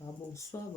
Bonsoir,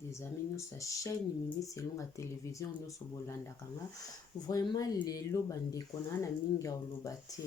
les amis, nous sa chaîne mini selon la télévision nous so bolanda kanga vraiment lelo bande kona na mingi ya olobati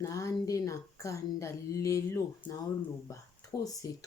na ande na kanda lelo na oloba trop c'est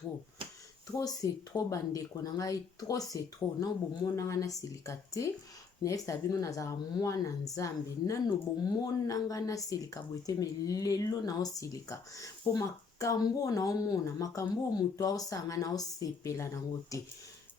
trop bande kona ngai trop c'est trop na bomona nga na silikate na sabino na za mwana nzambe nano bomona nga na silika boete me lelo na osilika po makambo na omona makambo mutu osanga na osepela na ngote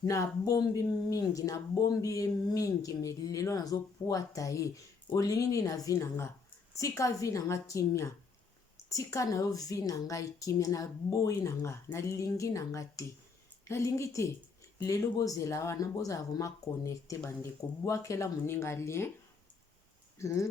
na bombi mingi na bombi e mingi me lelo nazo puata ye olingi na vina nga tika vina nga kimia tika na yo vina nga kimia na boyi na nga na lingi na nga te na lingi te lelo bozela wana boza vraiment connecté bandeko bwakela muninga lien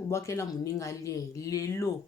bwakela muninga lien lelo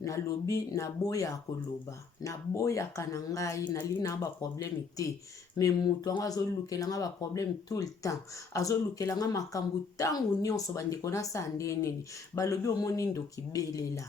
na lobi na boya koloba na boya kana ngai na lina ba problème te mais mutu anga zo lukela nga ba problème tout le temps azo lukela nga makambu tangu nyonso bandeko na sande nini balobi omoni ndoki belela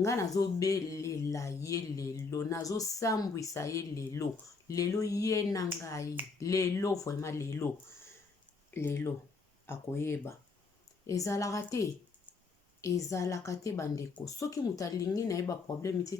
nga nazo belela ye lelo nazo sambwisa ye lelo lelo ye na ngai lelo vraiment lelo akoyeba ezalaka te bandeko soki mutu alingi na ye ba problème te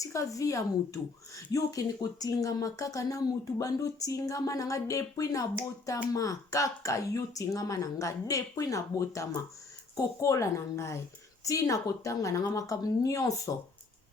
tika vie ya mutu yo kende kotingama kaka na mutu bando tingama na nga depuis na botama kaka yo tingama na nga depuis na botama kokola na ngai tina kotanga na nga makambo nyonso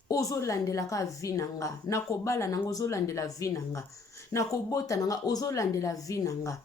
ozolandelaka vie na nga na kobala na nga ozolandela vie na nga na kobota na nga ozolandela vie na nga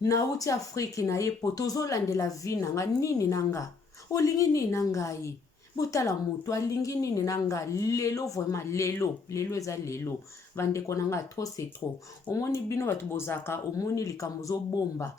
na uti Afrique na ye poto ozolandela vie na nga nini na nga olingi nini na ngai botala mutu alingi nini na nga lelo vraiment lelo eza lelo bandeko na nga trop c'est trop omoni bino batu bozaka omoni likambo zo bomba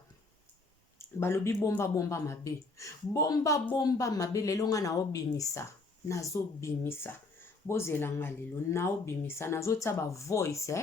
balobi bomba mabe lelo nga na obimisa nazo bimisa bozela nga lelo na obimisa nazo tia ba voice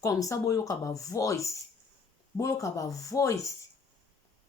comme ça boyoka ba voice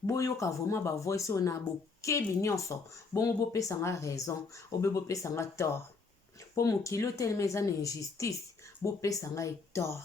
boyoka vraiment ba voice ona bokebi nyonso bongo bopesa nga raison obe bopesa nga tort po mokili otelema eza na injustice bopesa nga tort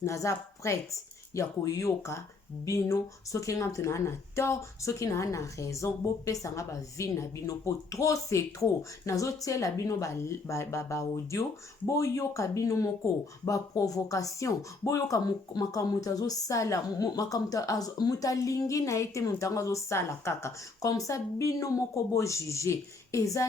naza prête ya koyoka bino soki nga mtu na tort soki na raison bopesa nga ba vie na bino po trop c'est trop nazo tiela bino ba audio boyoka bino moko ba provocation boyoka makamuta zo sala makamuta mutalingi na ete mutanga zo sala kaka comme ça bino moko bo juger eza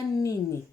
nini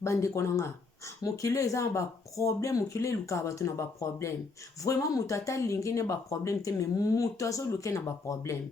bandeko nanga mokili eza ba problème mokili luka batu na ba problème vraiment mutu ata lingi ne ba problème te mais mutu azo luke na ba problème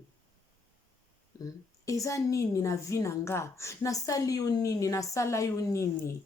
eza nini na vie na nga nasali yo nini nasala yo nini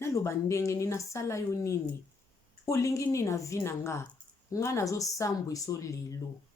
naloba ndenge ni nasala yo nini olingi nini na vie na nga nazo sambwisa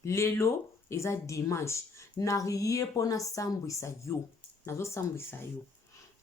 lelo eza dimanche na rie pona sambwisa yo nazo sambwisa yo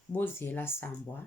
bozela sambwa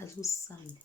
azo samba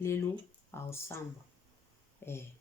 lelo ao samba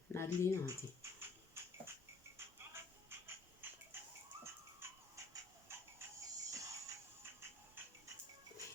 na liante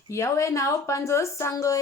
yawe na opanzo sango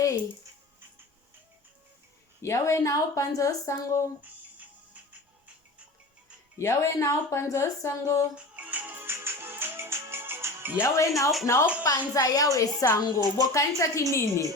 yawe na opanzo sango yawe na opanzo sango yawe na opanza yawe sango bokanisa kinini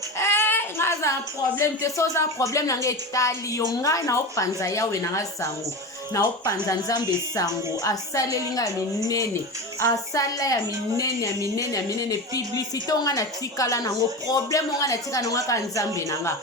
ngaza problème te soza problème na ngetali yo nga na opanza yawe na ngasango na opanza nzambe sango asaleli nga ya minene asala ya minene publicité nga na tikala nango problème nga na tikala nango ka nzambe na nga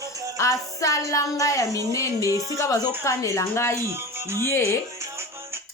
asala nga ya minene esika bazokanela ngai ye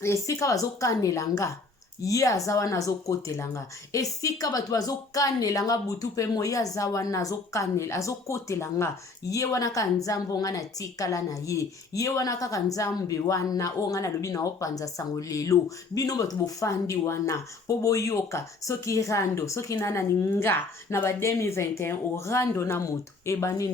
esika bazokanela nga ye aza wana azokotela nga esika bato bazokanela nga butu mpe mo ye aza wana azokotela nga ye wana ka nzambe nga na tikala na ye wana kaka nzambe wana o nga nalobi na opanza sango lelo bino bato bofandi wana po boyoka soki rando soki nanani nga na ba 2021 orando na moto ebandi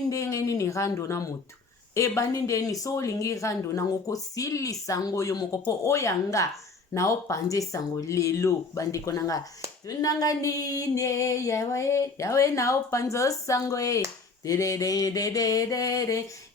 ndenge nini rando na moto ebandi ndeni so olingi rando nango kosilisa ngo yo moko po oyanga na opanze sango lelo bandeko nanga tunanga nine yawe na opanzo sango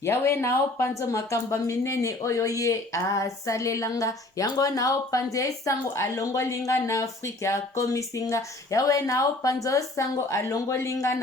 yawe na opanzo makamba minene oyo ye asalelanga yango na opanze sango alongolinga na Afrika akomisinga yawe na opanzo sango alongolinga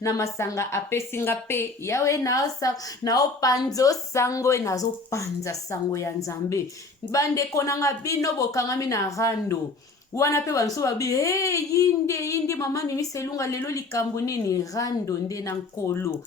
na masanga apesinga pe yawe na opanzo sango nazo panza sango ya Nzambe bandeko nanga bino bokangami na rando wana pe banso babi yinde mama mimi selunga lelo likambo nini rando nde na nkolo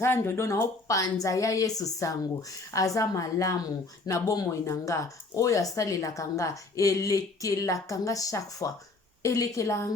rando do na opanza ya Yesu sango aza malamu na bomoi nanga oyo asalelaka nga elekelaka nga chaque fois elekela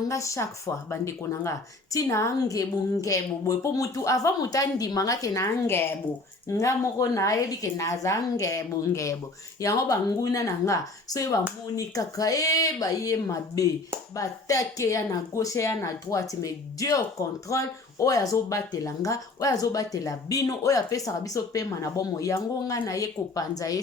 nga chaque fois bandeko nanga tina ngebu boy po mutu ava mutandima nga ke na ngebu nga moko na yebi ke na za ngebu yango banguna nanga so ba moni kaka ba ye mabe batake ya na gauche ya na droite mais Dieu au contrôle oyo azobatela nga oyo azobatela bino oyo apesaka biso pema na bomo yango nga na ye kopanza ye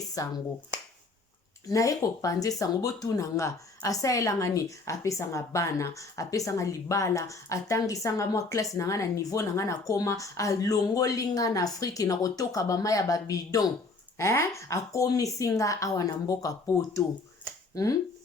sango na ye kopanze sango botuna nga asaelanga ni apesanga bana apesanga libala atangisanga mwa classe na nga na niveau na nga na koma alongolinga na Afrique na kotoka bama ya babidon akomisinga awa na mboka poto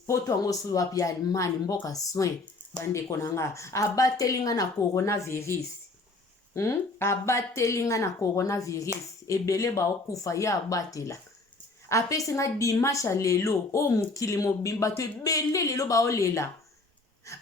poto yango so wapi ya Allemagne mboka soin bandeko na nga abatelinga na coronavirus abatelinga na coronavirus ebele ba okufa ya abatela apesi nga dimanche lelo o mukili mobimba to ebele lelo baolela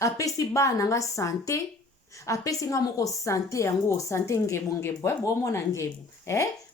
apesi bana nga santé apesi nga moko santé yango santé ngebu bomona ngebu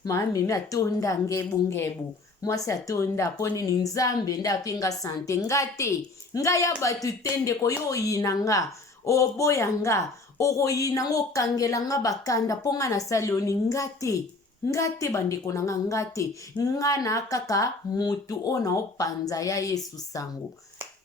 mami atonda ngebu mwasi atonda poni ni Nzambe nda pinga santé ngate nga ya batu tende ko yo yinanga oboya nga okoyina ngo kangela nga bakanda ponga na saloni ngate bandeko nanga ngate ngana kaka mutu ona opanza ya Yesu sango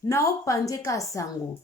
na opanze ka sango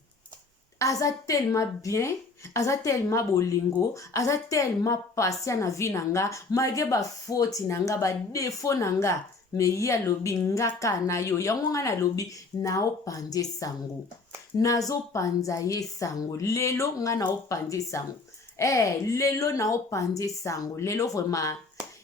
aza tellement bien aza tellement bolingo aza tellement patient na vie nanga malgré ba faute nanga ba défaut nanga me ya lobi ngaka na yo yango nga na lobi na opanze sango nazo panza ye sango lelo nga na opanze sango lelo na opanze sango lelo vraiment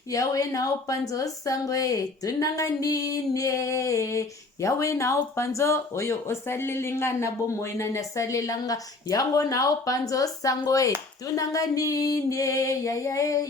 yawe na opanzo sango tunanga nini yawe na opanzo oyo osalelinga na bomoi na nasalelanga yango na opanzo sango tunanga nini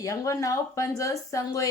yango na opanzo sango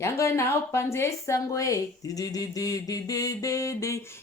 yango na opanze sango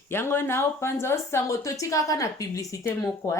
yango na opanzo sango totikaka na publicité moko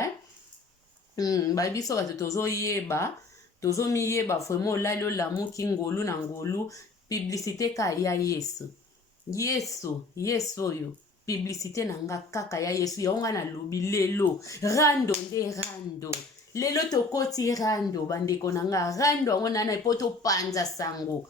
babiso bato tozo miyeba vraiment olali olamuki ngolu na ngolu publicité ka ya Yesu oyo publicité na nga kaka ya Yesu ya nga na lobi lelo rando lelo tokoti rando bandeko na nga rando ngona na poto panza sango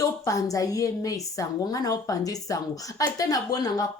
to panza ye me sango nga na opanze sango ata na bona nga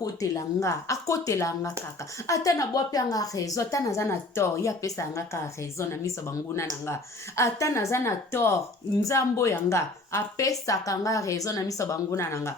akotela nga kaka ata na bwa pya nga raison ata na za na tort ya pesa nga ka raison na miso banguna na nga ata na za na tort Nzambo yanga apesa ka nga raison na miso banguna na nga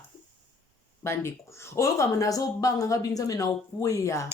bandeko oyo kama nazo banga nga binzame na okweya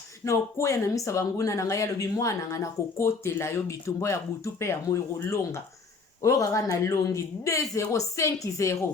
na misa banguna na nga ya lobi mwana nga na kokotela yo bitumbo ya butu pe ya moyo kolonga oyo kaka na longi 2-0 5-0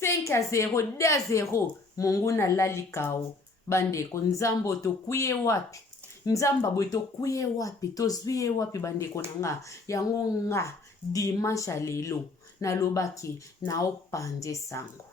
5-0 2-0 monguna lalikao bandeko Nzambo tokuye wapi Nzamba boy tokuye wapi tozwiye wapi bandeko na nga yango nga dimanche lelo na lobaki na opanze sango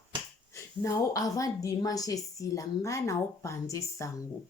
nao avant dimanche sila nga na opanze sango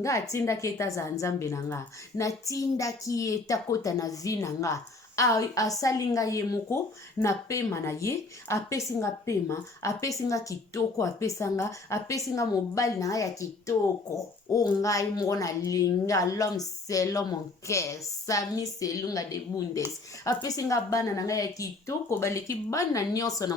nga atindaki eta za Nzambe na nga natindaki eta kota na vi na nga asalinga ye moko na pema na ye apesinga pema apesinga kitoko apesinga mobali na nga ya kitoko o ngai moko na linga l'homme c'est l'homme en cœur Sami Selunga de Bundes apesinga bana na nga ya kitoko baleki bana nyonso na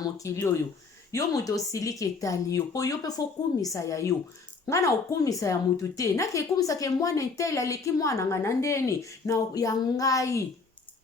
mokili oyo yo muto osiliki etali yo po yo pe fo kumisa ya yo nga na okumisa ya mutu te nake kumisa ke mwana etela leki mwana nga na ndeni na ya ngai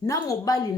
na mobali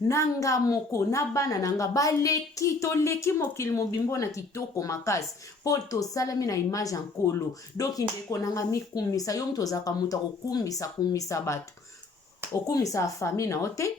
nanga moko na bana nanga baleki toleki mokili mobimbo na kitoko makasi po tosalami na image ya nkolo. Donc ndeko nanga mikumisa yo mtu ozaka mutu kumisa bato, okumisa famille na ote,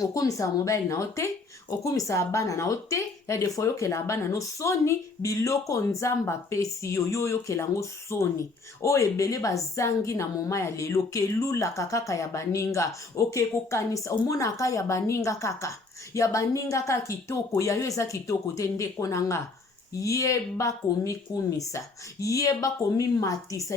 okumisa mobile na ote, okumisa bana na ote. Ya defo yokela bana no soni biloko nzamba pesi yo yokela ngo soni o ebele bazangi na moma ya lelo kelula kaka ya baninga oke kokanisa omona aka ya baninga kaka kitoko ya yo eza kitoko te ndeko nanga. Yeba komikumisa, yeba komimatisa,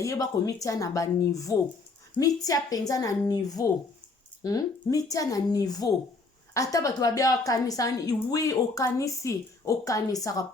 yeba komitia na ba niveau, mitia penza na niveau, mitia na niveau. Ata bato babia kanisa oui okanisa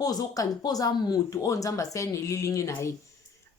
poza mutu o nzamba sene lilingi na ye.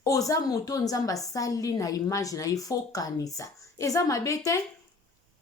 Oza mutu o nzamba sali na image na ye fo kanisa. Eza mabete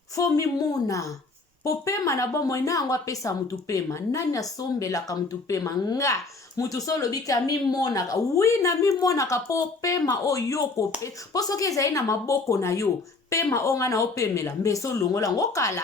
fo mimuna. Po pema na bomo ina yango apesa mutu pema. Nani asombelaka mutu pema nga. Mutu solo bika mimonaka. Oui na mimonaka po pema o yoko pe. Po soki ezali na maboko na yo. Pema o nga na opemela. Mbeso longola ngokala.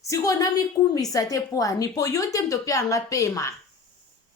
Siko na mikumisa te poani. Po yote mtope anga pema.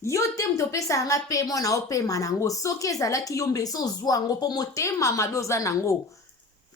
Yote mtopesa anga pema na opema nango. Soki ezalaki yo mbeso zwango po motema madoza nango.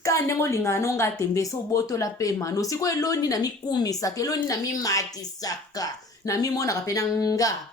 Kande ngo linganonga tembeso boto la pema. No siko eloni na mikumisa. Eloni na mimatisaka. Na mimona kapena nga.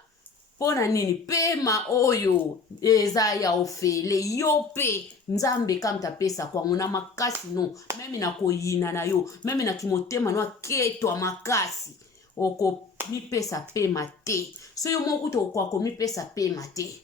Pona nini pema oyo eza ya ofele yope nzambe kamta pesa kwa nguna makasi no memi na koyina na yo memi na kimotema no aketwa makasi oko mi pesa pema te so yo moko to kwa ko mi pesa pema te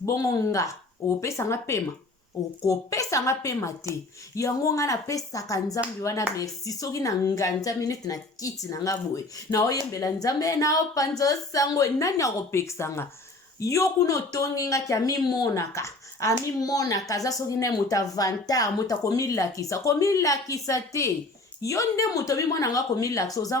bongo nga o pesa nga pema okopesa nga pema te yango nga na pesa ka nzambe wana merci soki na nganja minute na kiti na nga boye na oyembela nzambe na opanzo sango nani akopekisa nga yo kuno tongi nga kya mimonaka amimonaka za soki na muta vanta muta komilakisa te yo nde muto bimona nga komilakisa oza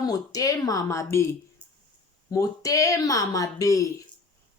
motema mabe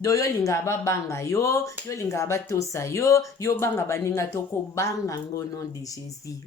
do yo linga babanga yo linga batosa yo banga baninga toko banga ngono de Jésus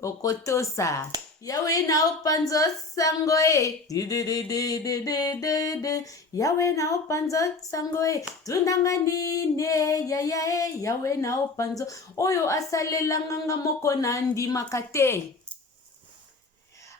okotosa yawe na opanzo sango yawe na opanzo sango tunanga nine yawe na opanzo oyo asalela nganga moko na ndima kate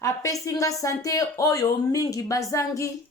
apesinga sante oyo mingi bazangi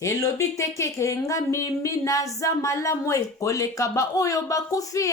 elobi tekeke nga mimi naza malamu koleka ba oyo bakufi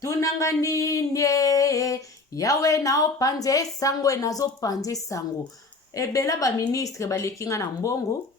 tunanga nini yawe na opanze sango nazo panze sango ebela ba ministre balekinga na mbongo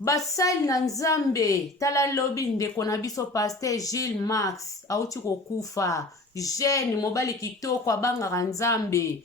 basali na nzambe tala lobi ndeko na biso pasteur Gilles Max auti kokufa jeune mobali kitoko abangaka nzambe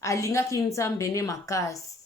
alingaki nzambe ne makasi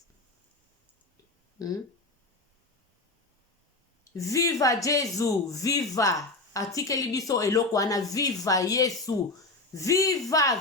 Viva Jésus, viva. Atikeli biso eloko wana viva Yesu. Viva.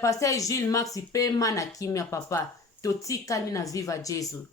Pasteur Gilles Max pema na kimia papa. Totikani na viva Jésus.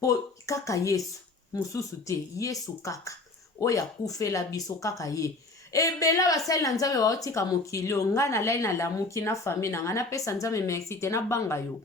Po kaka Yesu. Mususu te. Yesu kaka. Oya kufela biso kaka ye. Ebela basali na nzambe waotika mokilio. Nga na lai na lamuki na fami na nga na pesa nzambe merci te na banga yo.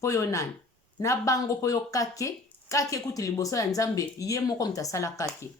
Po yo nani. Na bango po yo kake kuti liboso ya nzambe ye moko mtasala kake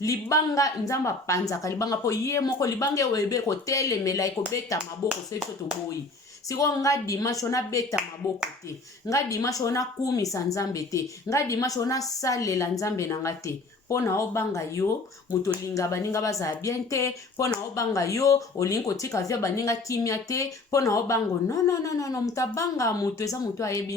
libanga nzamba panzaka libanga po ye moko libanga webe ko telemela ko beta maboko so to boyi siko nga dimanche na beta maboko te nga dimanche na kumisa nzambe te nga dimanche na salela nzambe na nga te pona obanga yo muto linga baninga baza bien te pona obanga yo olingi kotika vya baninga kimia te pona obango no mutabanga muto eza muto ayebi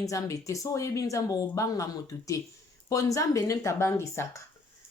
nzambe te so oyebi nzambe obanga muto te po nzambe ne mtabangisaka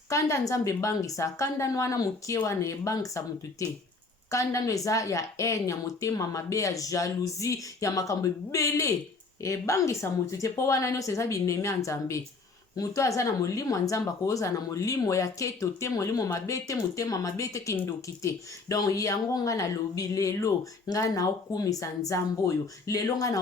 kanda nzambe bangisa kanda nwana mukie wana ebangisa mutu te kanda no eza ya haine ya motema mabe ya jalousie ya makambo ebele ebangisa mutu te po wana nyonso eza binemi ya nzambe mutu aza na molimo ya nzamba koza na molimo ya keto te molimo mabe te motema mabe te kindoki te donc yango nga na lobi lelo nga na okumisa nzambe oyo lelo nga na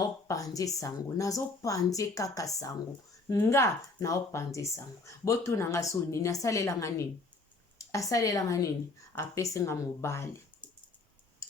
opanze sango nazopanze kaka sango nga na opanze sango botu na nga so nini asalelanga nini apesi nga mobali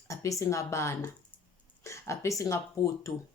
apesi nga bana apesinga poto,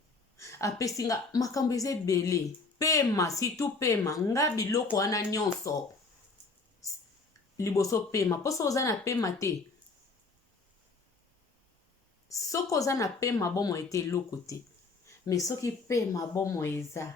apesinga makambo eza ebele. Pema, situ pema, nga biloko wana nyonso. Liboso pema, poso oza na pema te. Soko oza na pema bomo ete loko te. Me soki pema bomo eza.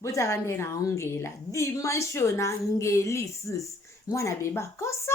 Botaka nde na ongela. Dimanche na ngeli sus. Mwana beba, kosa.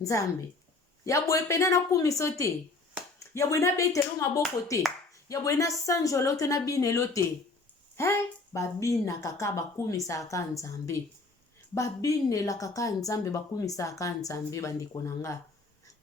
Nzambe. Yabwe pena na kumiso te. Yabwe na betelo maboko te. Yabwe na sanjolo te na binelo te. Babina kaka bakumisa aka nzambe. Babine la kaka nzambe bakumisa aka nzambe bandeko nanga.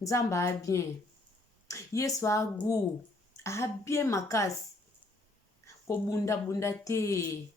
Nzamba a bien. Yesu a gu. A bien makasi. Ko bunda bunda te.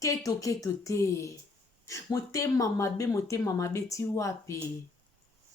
Keto keto te. Motema mabe ti wapi.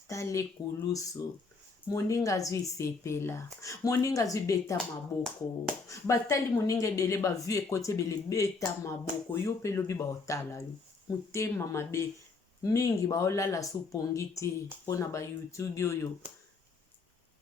Tale kulusu. Moninga zui sepela. Moninga zui beta maboko. Batali moninga ebele ba vu ekote bele beta maboko. Yo pe lobi ba otala yo. Motema mabe. Mingi ba olala su pongi te. Pona ba YouTube yo.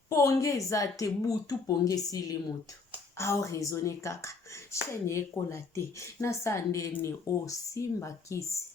Ponge zate butu ponge sili moto. Ao raisonne kaka. Chaîne ekola te. Na sandene o simba kisi.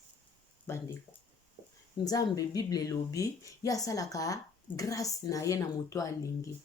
Bandeko. Nzambe Bible lobi. Ya salaka grâce na ye na moto alingi.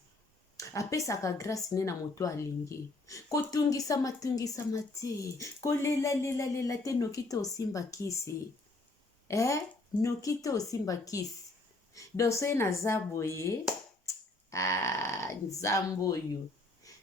Apesaka grâce ne na moto alingi. Kotungisa mate. Kolela te nokite osimba kisi. Nokite osimba kisi. Doso na zaboye.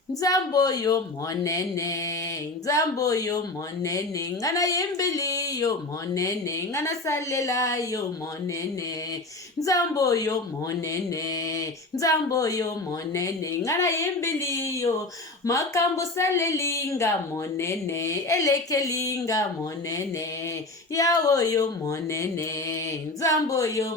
Nzambo yo monene. Nzambo yo monene. Ngana yembeli yo monene. Ngana salela yo monene. Nzambo yo monene. Nzambo yo monene. Ngana yembeli yo. Makambo salelinga monene. Elekelinga monene. Yawo yo monene. Nzambo yo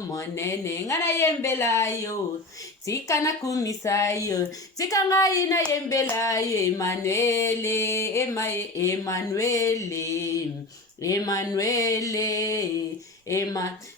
monene. Ngana yembela yo. Tika na kumisa yo. Tika ngai na yembela yo. Emmanuele.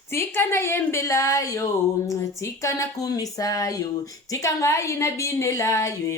Tika na yembela yo. Tika na kumisa yo. Tika ngai na binela yo.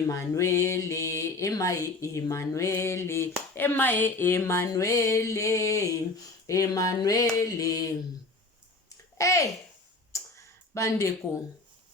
Emmanuele. Bandeko.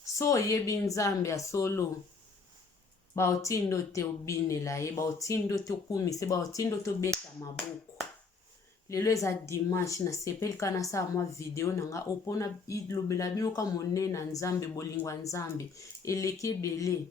So yebi nzambe asolo. Baotindo te obinela ye. Baotindo te okumise. Baotindo te obeta maboko. Lelo eza dimanche na sepeli kana sa mwa video nanga opona ilobela bino ka monena nzambe bolingwa nzambe. Eleke bele.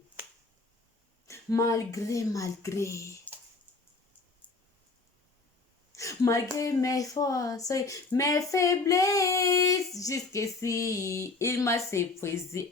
Malgré mes forces, mes faiblesses, jusqu'ici, il m'a épuisé.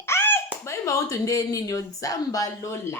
Bayi ba ontonde nini nzamba lola.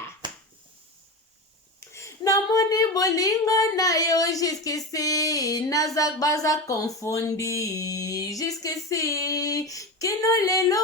Namoni bolingo na yo jusqu'ici, nazak baza confondi. Jusqu'ici, kino lelo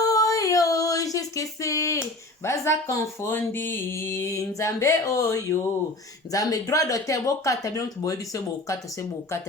yo jusqu'ici, baza confondi. Nzambe oyo, nzambe droit d'auteur bokata bino tuboyebi se bokata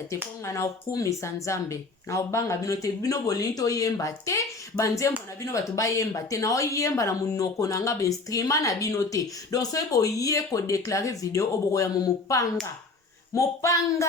te ponga na okumisa nzambe. Na obanga bino te bino bolingi to yemba te. Banzembo na bino batu ba yemba te na oyemba na munoko na nga be streama na bino te. Donc so ebo ye ko déclarer vidéo oboko ya mopanga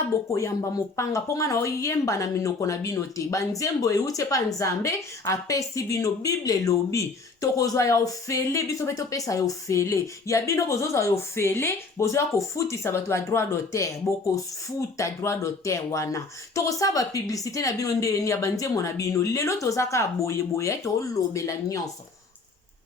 boko yamba mopanga ponga na oyemba na minoko na bino te. Banzembo euti pa nzambe apesi bino Bible lobi. Tokozwa ya ofele biso beto pesa ya ofele. Ya bino bozoza ya ofele bozoya ko futisa batu ya droit d'auteur. Boko futa droit d'auteur wana. Tokosaba publicité na bino ndeni ya banzembo na bino. Lelo tozaka boye to lobela nyonso.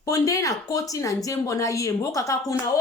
Ponde na koti na nzembo na yembo kaka kuna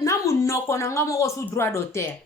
na munoko na nga moko su droit d'auteur.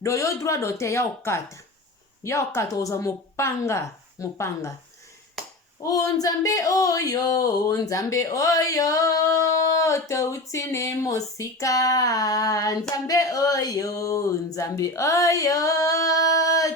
Do yo droit d'auteur ya okata oza mopanga. Nzambe oyo to utine mosika. Nzambe oyo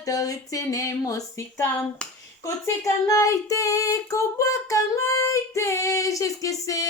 to utine mosika. Kotika ngai te, kobwaka ngai te. Jusqu'ici,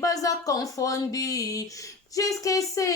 baza confondi. Jusqu'ici,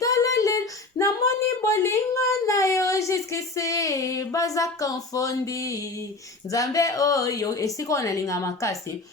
talale, namoni bolingo na yo. Jusqu'ici, baza confondi. Nzambe oyo, esiko na linga makasi.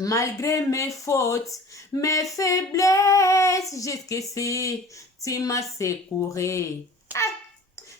Malgré mes fautes, mes faiblesses, jusqu'ici, tu m'as secouré.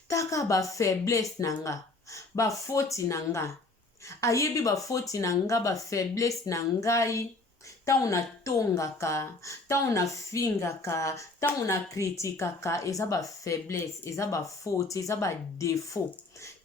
Taka ba faiblesse nanga, ba faute nanga. Ayebi ba faute nanga, ba faiblesse nangai. Ta unatongaka, ta unafingaka, ta unacritikaka, eza ba faiblesse, eza ba faute, eza ba défaut.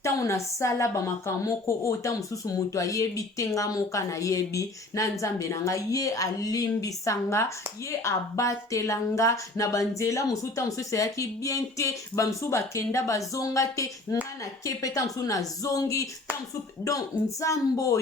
Ta unasala ba makamoko o ta mususu mutu ayebi tenga moka na yebi na nzambe nanga ye alimbisanga ye abatelanga na banzela musu ta mususu yaki bien te ba musu bakenda bazonga te ngana kepe ta musu na zongi ta musu donc nzambo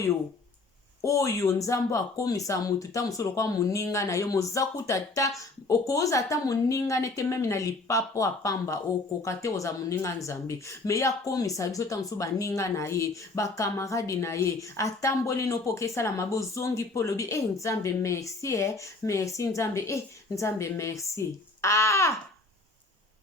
oyo nzambo akomisa mutu ta musolo kwa muninga na yo mozakuta ta okoza ta muninga nete meme na lipapo apamba okoka te oza muninga nzambe me ya komisa biso ta musu baninga na ye bakamaradi na ye atamboli no pokesala mabe ozongi po lobi nzambe merci merci nzambe nzambe merci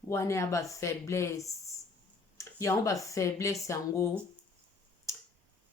wane ya ba faiblesse yango ba faiblesse yango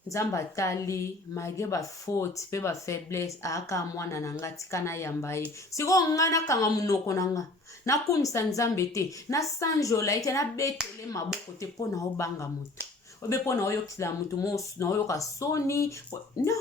nzambe atali malgré ba faute pe ba faiblesse aka mwana nanga tikana yamba ye siko ngana kanga munoko nanga nakumisa nzambe te na sanjola ite na betele maboko te pona obanga mutu obe pona oyokila mutu na oyoka soni no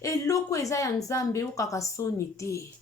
eloko eza ya nzambe okaka soni te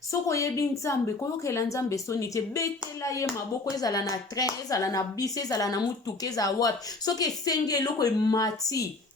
soko yebi nzambe koyokela nzambe soni te betela ye maboko ezala na train ezala na bus ezala na mutuka ezala wapi soki esengi eloko emati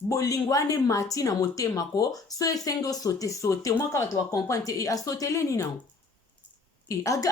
bolingwane mati na motema ko so esengi osote mwaka bato bakomprendre te asotele nini nango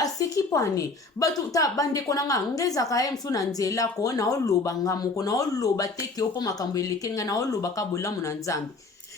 aseki pane bato ta bandeko nanga ngezaka ye msu na nzela ko na oloba nga moko na oloba teke opo makambo eleke nga na oloba ka bolamu na nzambe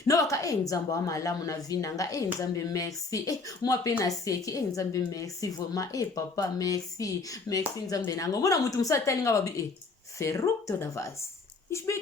na waka nzambe wa malamu na vi nanga nzambe merci moi pe na seki nzambe merci vraiment papa merci nzambe nanga mona mutu musa talinga babi verrückt oder was ich bin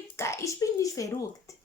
nicht verrückt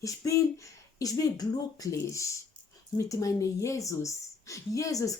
ich bin glücklich mit meinem Jesus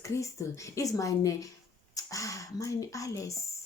Christus ist meine alles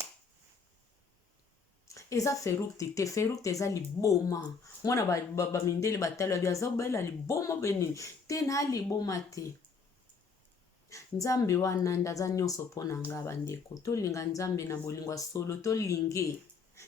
eza verrückt te verrückt eza liboma mwana bamindele batalo biaza bela liboma benini te na liboma te nzambe wana ndaza nyonso pona nga bandeko tolinga nzambe na bolingwa solo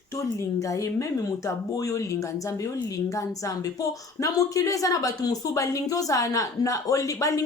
tolinga ye meme muta boyo linga nzambe yo linga nzambe po na mokilo eza na batu musu balingi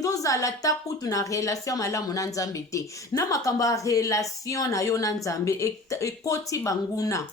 ozala ta kutu na relation malamu na nzambe te na makambo ya relation na yo na nzambe ekoti banguna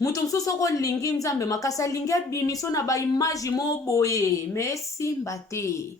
mutu mususu oko lingi nzambe makasi alingi abimiso na baimage mo boye me esimba te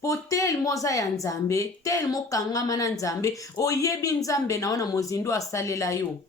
po telmo oza ya nzambe telmo kangama na nzambe oyebi nzambe na wana mozindo asalela yo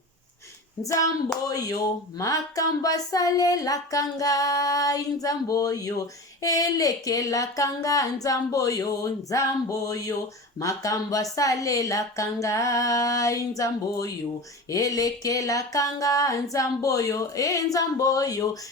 nzamboyo makambo asalelaka ngai nzamboyo elekelaka nga nzamboyo makambo asalelaka ngai nzamboyo elekelaka nga nzamboyo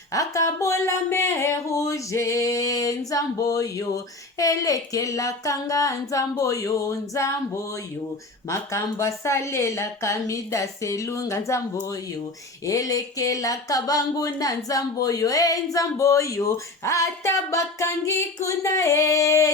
akabola mer rouge nzamboyo elekelaka nga nzamboyo makambo asalelaka midaselunga nzamboyo elekelaka banguna nzamboyo nzamboyo ata bakangi kuna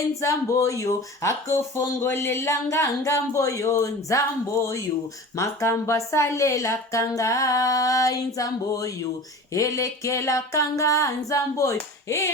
nzamboyo akofongolelanga ngamboyo nzamboyo makambo asalelaka ngai nzamboyo elekelaka nga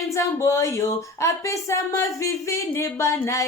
nzamboyo apesa mavivine bana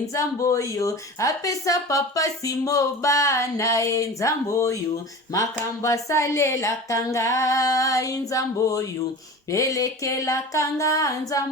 nzamboyo apesa papa simo bana nzamboyo makambo asalelaka ngai nzamboyo elekelaka nga nzamboyo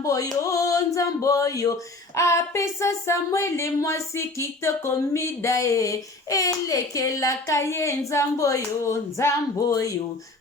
apesa samuele mwasi kitoko mida elekelaka ye nzamboyo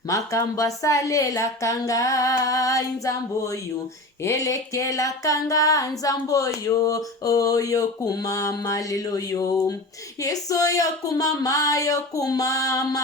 makambo asalelaka ngai nzamboyo elekelaka nga nzamboyo oyo kumama lelo yo yesu yo kumama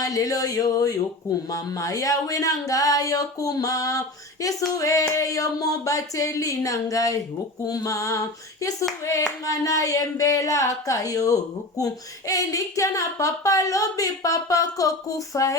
lelo yo kumama yawe na nga yo kumama Yesu yo mobateli na ngai okuma. Yesu ngana yembela kayo oku. Elikia na papa lobi papa kokufa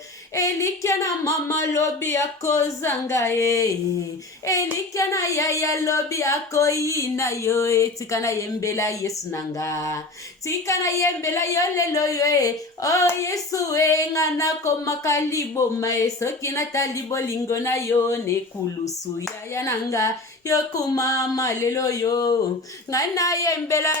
Elikia na mama lobi akozanga Elikia na yaya lobi akoyina yo tika na yembela Yesu nanga. Tika na yembela yo lelo yo Oh Yesu ngana komaka liboma soki na talibo lingo na yo ne kulusu ya nanga yo kumama lelo yo ngana yembela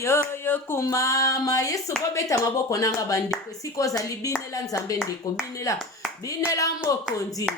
yo kumama Yesu bobeta maboko nanga bandeko siko zali binela nzambe ndeko binela mokonzi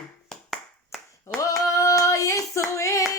Oh Yesu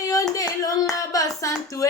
yonde longa basantu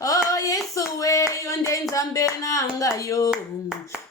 Oh Yesu yonde nzambe nanga yo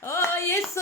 Oh Yesu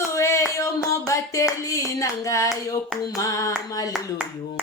yo mobateli nanga yo kumama lelo yo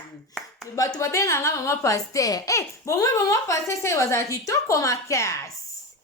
Batu babenga nga mama pasteur bomwe mama pasteur se wazala kitoko makasi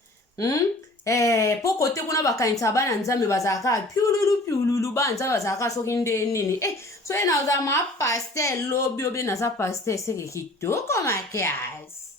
po kote kuna bakanisa bana nzambe bazaka piululu ba nzambe bazaka soki nde nini so ena uza ma pasteur lobi obe naza pasteur seke kitoko makasi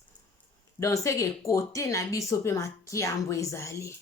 donc seke kote na biso pe makiambo ezali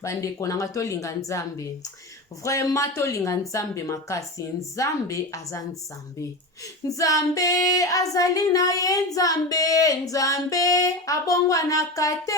bandeko nanga tolinga nzambe vraiment tolinga nzambe makasi nzambe aza nzambe nzambe azali na ye nzambe abongwanaka te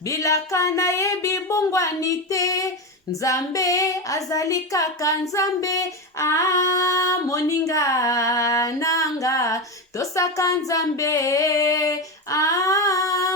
bilaka na ye bibongwani te nzambe azali kaka nzambe moninga nanga tosaka nzambe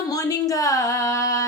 moninga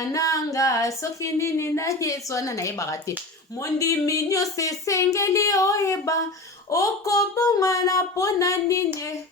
nanga soki nini na Yesu wana nayebaka te mondimi nyonso esengeli oyeba okobongwana mpona nini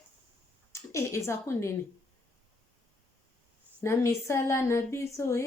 eza kundene na misala na biso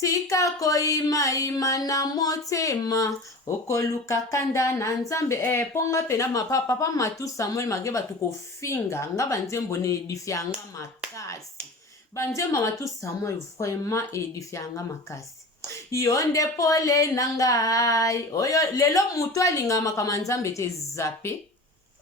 tika koyimayima na motema okoluka kanda na nzambe ponga pena papa matu Samuel mageba tukofinga nga banzembo ne edifianga makasi banzembo matu Samuel vraiment edifianga makasi yonde pole nangai oyo lelo mutu alingama kama nzambe te zape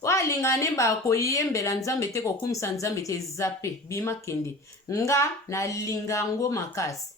walingane ba koyembela nzambe te kokumisa nzambe te zape bima kende nga na lingango makasi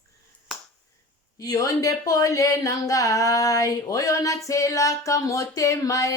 yonde pole nangai oyo natelaka motema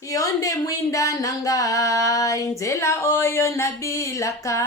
yonde mwinda nangai nzela oyo nabilaka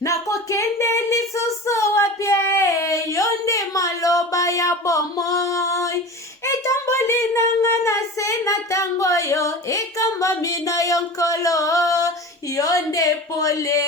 nakokende lisusu wapye yonde maloba ya bomoi etamboli nanga na sena tango yo ekamba mina yonkolo yonde pole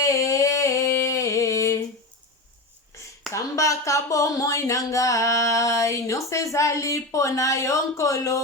kamba kabomoi nangai nyonso ezali pona yonkolo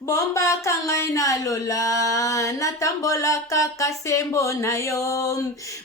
bomba kangai na lola natambola kaka sembo na yo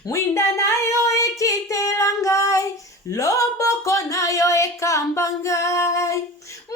mwinda na yo ekitela ngai loboko na yo ekamba ngai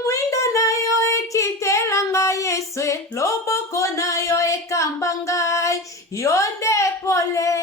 mwinda na yo ekitela ngai Yesu loboko na yo ekamba ngai yonde pole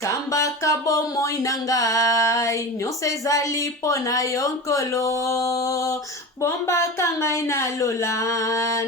kamba kabomoi nangai nyonso ezali pona yonkolo bombaka ngai na lola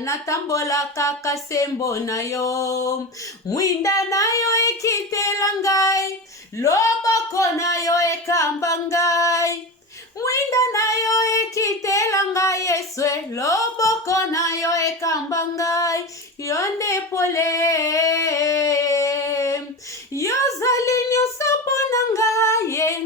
natambola kaka sembo na yo mwinda na yo ekitela ngai loboko na yo ekamba ngai mwinda na yo ekitela ngai Yesu loboko na yo ekamba ngai yonde pole yozali nyonso pona ngai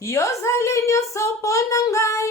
yozali nyonso pona ngai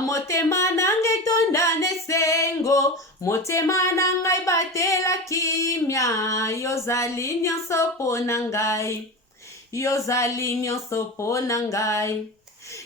motema nangai tondane sengo motema nangai batela kimia yozali nyonso pona ngai yozali nyonso pona ngai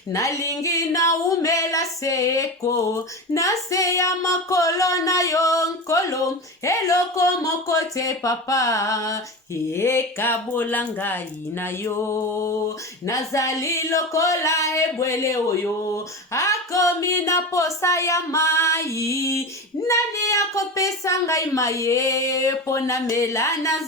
nalingi na umela seko na se ya makolo na yo nkolo eloko moko te papa ekabola ngai na yo nazali lokola ebwele oyo akomi na posa ya mai nani akopesa ngai maye pona mela na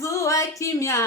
zuwa kimia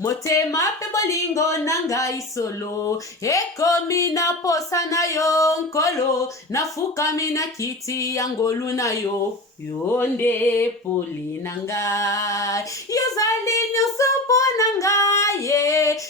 motema pe bolingo na ngai solo eko nakomi na posa na yo nkolo, nafukami na kiti ya ngolu na yo, yo nde poli na ngai. Yozali nyonso po na ngai,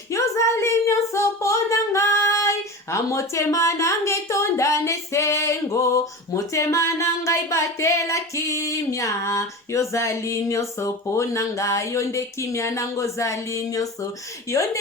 yozali nyonso po na ngai. Amotema nange tonda nesengo, motema na ngai batela kimia. Yozali nyonso po na ngai, yo nde kimia nango zali nyonso, yo nde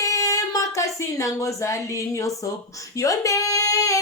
makasi nango zali nyonso, yo nde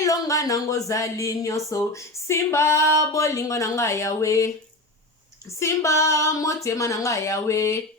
elonga nango zali nyonso. Simba bolingo na ngai yawe, simba motema na ngai yawe,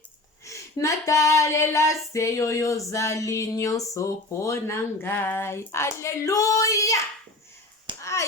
natalela se yo yozali nyonso po na ngai. Alleluya!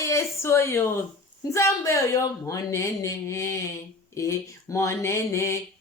Yesu yo nzambe yo monene, monene,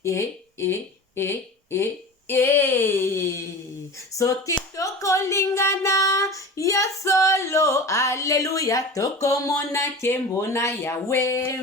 soki tokolingana ya solo, alleluya, tokomona nkembo na yawe.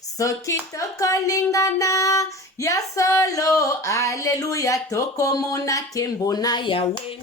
Soki tokolingana ya solo, alleluya, tokomona nkembo na yawe.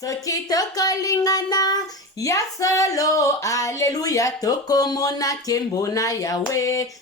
Soki tokolingana ya solo, alleluya, tokomona nkembo na yawe.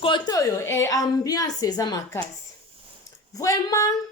Kotoyo ambiance eza makasi. Vraiment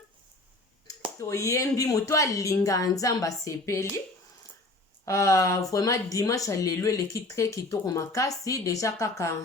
toyembi moto alinga nzamba sepeli. Vraiment dimanche alelo eleki très kitoko makasi. Déjà kaka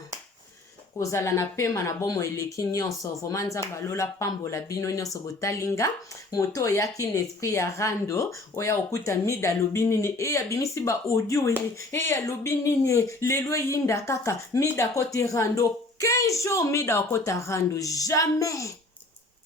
kozala na pema na bomo eleki nyonso. Vraiment nzamba lola pambola bino nyonso botalinga. Moto yaki n'esprit ya rando. Oya okuta mida lobinini. Ya bimisi ba audio ya lobinini. Lelo yinda kaka. Mida kote rando. 15 jours mida okota rando. Jamais.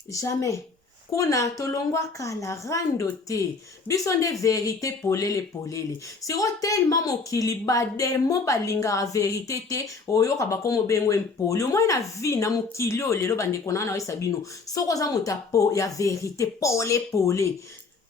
Jamais. Kuna tolongwa kala rando te. Biso nde vérité polele. Siko tellement mokili bademo balinga vérité te. Oyoka bakomo bengwe mpoli. Omoi na vi na mokili olelo bandeko na wesa bino. Soko za mutapo ya vérité pole.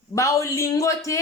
Baolingo te.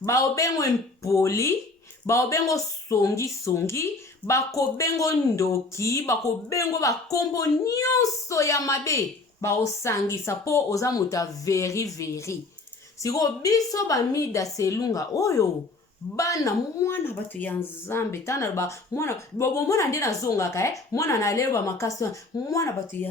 Baobengwe mpoli. Baobengo songi. Bakobengo ndoki. Bakobengo bakombo nyonso ya mabe. Baosangisa po oza muta veri. Siko biso bamida selunga oyo bana mwana batu ya nzambe tana ba mwana bobo mwana ndena zonga mwana na leba makasi mwana batu ya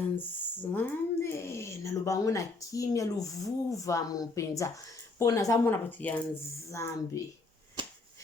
nzambe na lobango na kimia luvuva mpenza pona za mwana batu ya nzambe.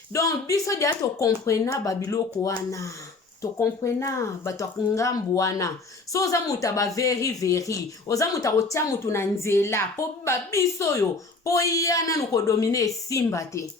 Donc biso dia to comprena babiloko wana. To comprena bato ngambu wana. So oza muta ba veri. Oza muta otia mutu na nzela. Po babiso yo. Po yana nuko domine simba te.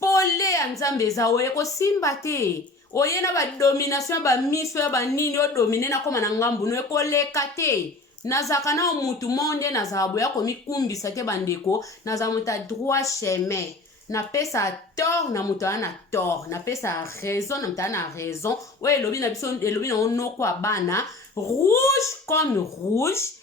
Po le ya nzambe za oye ko simba te. Oye na ba domination ba miso ya ba nini o domine na koma na ngambu no ko leka te. Nazaka na mutu monde na zabo ya komi kumbisa te bandeko. Naza muta droit chemin. Na pesa tort na muto na tort, na pesa raison na muto na raison. Ouais, lobi na biso lobi na onoko abana, rouge comme rouge,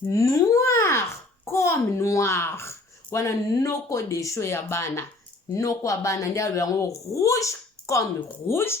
noir comme noir. Wana noko desho ya bana. Noko abana ndia yango rouge comme rouge,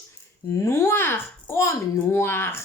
noir comme noir,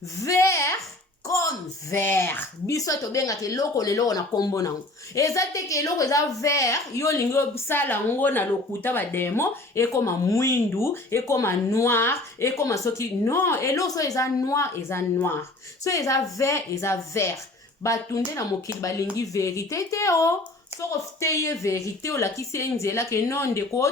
vert comme vert. Biso to benga ke loko lelo na kombo nango. Eza te ke loko eza vert, yo lingo sala ngo na lokuta ba demo, e koma mwindu, e koma noir, e koma soki non, elo so eza noir. So eza vert. Batunde na mokili balingi vérité te o. Soko teye vérité o la kisi nzela ke non de ko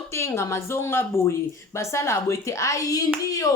tenga mazonga boye. Basala aboete ayindi yo.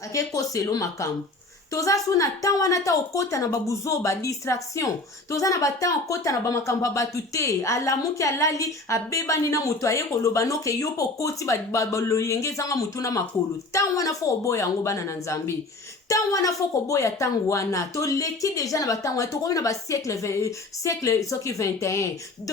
Ake ko selo makambo. Toza suna tan wana ta okota na babuzo ba distraction. Toza na batan okota na ba makamba batute. Alamuki alali abeba nina mutu aye koloba no ke yopo koti ba loyenge zanga mutu na makolo. Tan wana fo oboya ngo bana na Nzambe. Tan wana fo ko boya tangu wana. To leki deja na batan wana to ko na ba siècle soki 21. De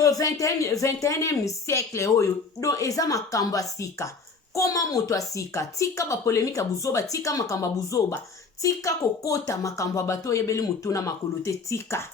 21e siècle oyo. Do eza makamba sika. Koma mutu asika. Tika ba polémique buzoba, tika makamba buzoba. Tika kokota makamba bato yebeli mutuna makolo te tika.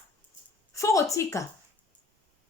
Foko tika.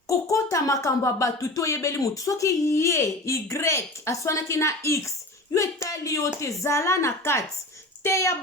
kokota makambo ya bato toyebeli mutu soki ye y aswanaki na x yo etali yo te zala na kati teya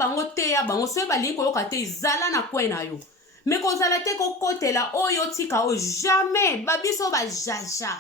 bango soki balingi koyoka te zala na kwe na yo me kozala te kokotela oyo tika o jamais babiso bajaja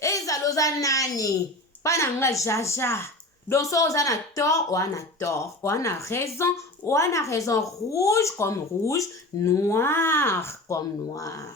ezala oza nani pana nga jaja donc so oza na tort oana raison rouge comme rouge noir comme noir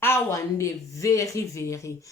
awa nde very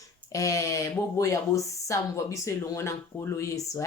boboya bosambwa biso elongo na nkolo yesu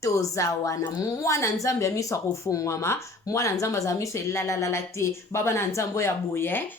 toza wana mwana nzambe ya miso akofungwama mwana nzambe aza miso elalalala te baba na nzambe ya boye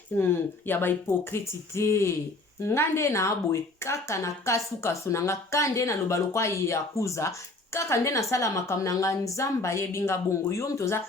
ya bahypokrite te nga nde na aboye kaka na kasukasu na nga ka nde na loba lokwa yakuza kaka nde nasala makambo na nga nzambe ayebi nga bongo yo mtu oza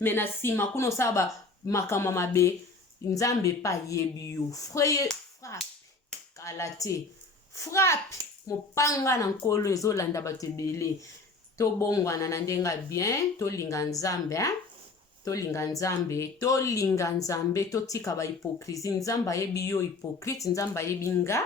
me na nsima kuna osala makambo mabe nzambe pa ayebi yo frappe kala te frappe mopanga na nkolo ezolanda bato ebele tobongwana na ndenga bien tolinga nzambe totika bahypokrisi nzambe ayebi yo hypokrite nzambe ayebi nga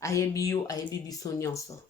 ayebi yo ayebi biso nyonso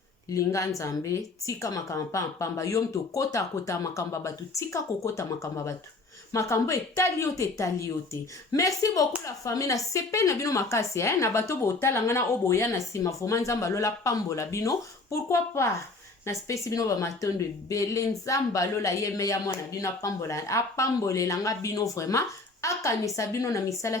linga nzambe tika makambo pamba yo mto kota makambo bato tika kokota makambo bato makambo etali yo te merci beaucoup la famille na sepe na bino makasi na bato botala ngana oboya na sima vraiment nzamba lola pambola bino pourquoi pas na spesi bino ba matondo ebele nzamba lola yeme ya mwana bino apambolela nga bino vraiment akanisa bino na misala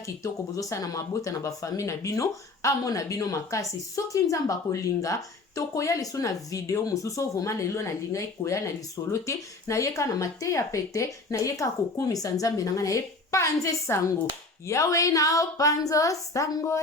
kitoko bozosala na mabota na ba famille na bino amona bino makasi soki nzamba kolinga tokoya liso na video mususu vraiment lelo na linga ikoya na lisolo te na yeka na mateya pete na yeka kokumisa nzambe na nga na ye panze sango yawe na panzo sango